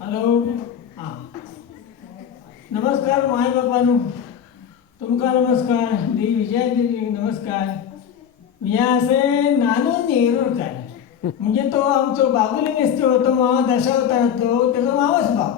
Hello. हां, नमस्कार माय बापानो, तुमका नमस्कार. दी विजयादेवी नमस्कार. मी असे नानू नेरुरकर, म्हणजे तो आमचो बाबुली मेस्त्री होतो मावा दशावतारातलो त्याचा मावस भाव.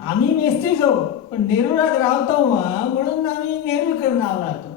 आम्ही मेस्त्रीचो पण नेरुरात रावतो म्हणून आम्ही नेरुरकर नाव राहतो.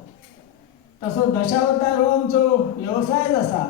तसो दशावतार हो आमचो व्यवसायच असा.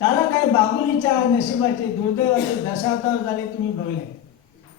त्याला काय बाबुलीच्या नशिबाचे दुर्दैवाचे दशावतार झाले तुम्ही बघले.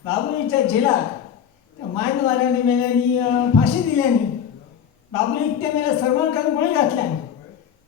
बाबुलीच्या झेलाक त्या मायनवाऱ्याने मेल्यानी फाशी दिल्यानी बाबुलीक त्या मेल्या सरमणकान गोळी घातल्यानी.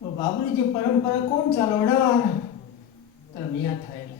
बाबुलीची परंपरा कोण चालवणार? तर मी आता ठरवलंय.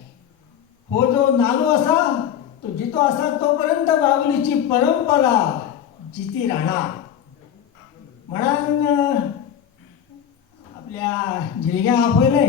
हो जो नानू असा तो जितो असा तोपर्यंत बाबुलीची परंपरा जिती राहणार. म्हणान आपल्या झिलग्या आपयले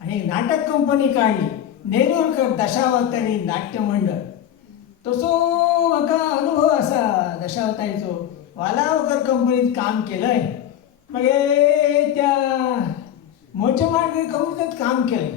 आणि नाटक कंपनी काढली, नेरुरकर दशावतारी नाट्य मंडळ. तसो म्हाका अनुभव असा दशावतारीचो. वालावकर कंपनीत काम केलंय, मागीर त्या मोचमाड कंपनीत काम केलंय.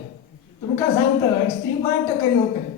तुमकां सांगता स्त्रीपाठ करी होते.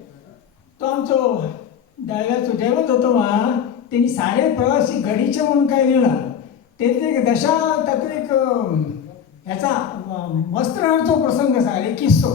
तो आमचो ड्रायव्हर ड्रायव्हर होतो त्यांनी सारे प्रवासी घडीचे म्हणून काय लिहिला. तेथे एक तातूंत एक ह्याचा वस्त्रहरणाचो प्रसंग सांगले किस्सो.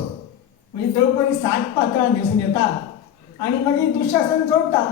म्हणजे द्रौपदी 7 पात्रां दिसून येता आणि मागीर दुःशासन सोडता.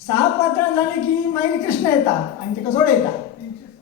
6 पात्रां जाली की मागीर कृष्ण येता आणि ताका सोडयता.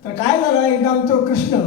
तर काय झालं, एकदा आमचो कृष्ण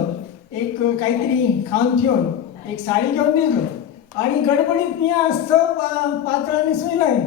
एक काहीतरी खावन पिवन एक साडी घेऊन दिलो आणि गडबडीत मी असं पात्रांनी सुईलंय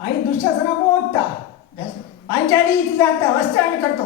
आणि दुःशासनाक ओढता. पांचाली जाता वस्त्राने करतो.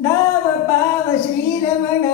नाव पाव श्रीरमण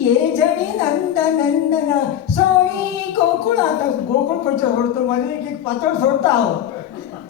ये जणी नंद नंदन सोळी गोकुळ. आता गोकुळ खंयचो सोडतो, माझे एक पातळ सोडता हांव.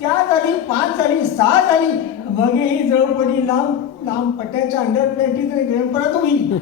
त्या झाली 5 झाली 6 झाली. मग ही द्रौपदी लांब लांब पट्ट्याच्या अंडर प्लेटीत परत उभी.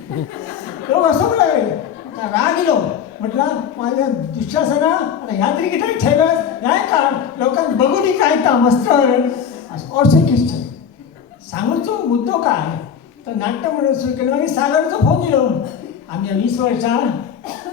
तो असं लागले. राग येलो. म्हटलं माझ्या दुःशासना आता ह्या तरी किती ठेवलं नाही का लोकांना बघून काय ता मस्त असे किस्से सांगूचो मुद्दो काय. तर नाट्य म्हणून सुरू केलं. मागीर सागरचो फोन दिलो. आम्ही 20 वर्सां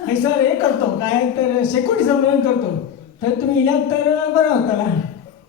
थंयसर हे करतो काय तर शेकोटी संमेलन करतो. तर तुम्ही इल्यात तर बरं होताला.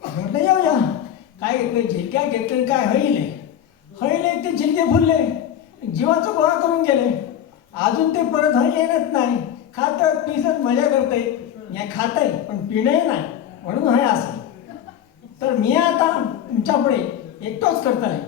म्हटलं येऊया. काय घेतलं, झिलक्या घेतले काय हळीले ते झिलके फुलले, जीवाचं गोळा करून गेले. अजून ते परत हळी येणच नाही. खातात पिसत मजा करते. या खातंय पण पिणंही नाही म्हणून हय असं. तर मी आता तुमच्या पुढे एकटोच करतले,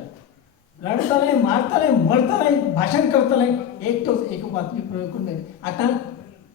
लढतले, मारतले, मरतले, भाषण करतले, एकटोच एक बातमी प्रयोग करून जाईल. आता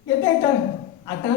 येते तर आता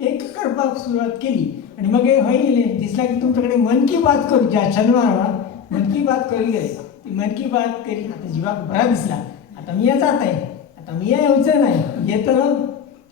एक करपाक सुरुवात केली आणि मग हे हयले दिसला की तुमच्याकडे मन की बात करू. ज्या शनिवार मन की बात करू गेले ती मन की बात केली. आता जीवाक बरा दिसला. आता मी जात आहे. आता मी येऊचं नाही. येतलो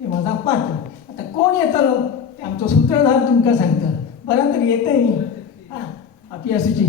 ते माझा पात्र. आता कोण येतलो ते आमचं सूत्रधार तुमका सांगतं. बरं तर येते मी. हां आपली असूची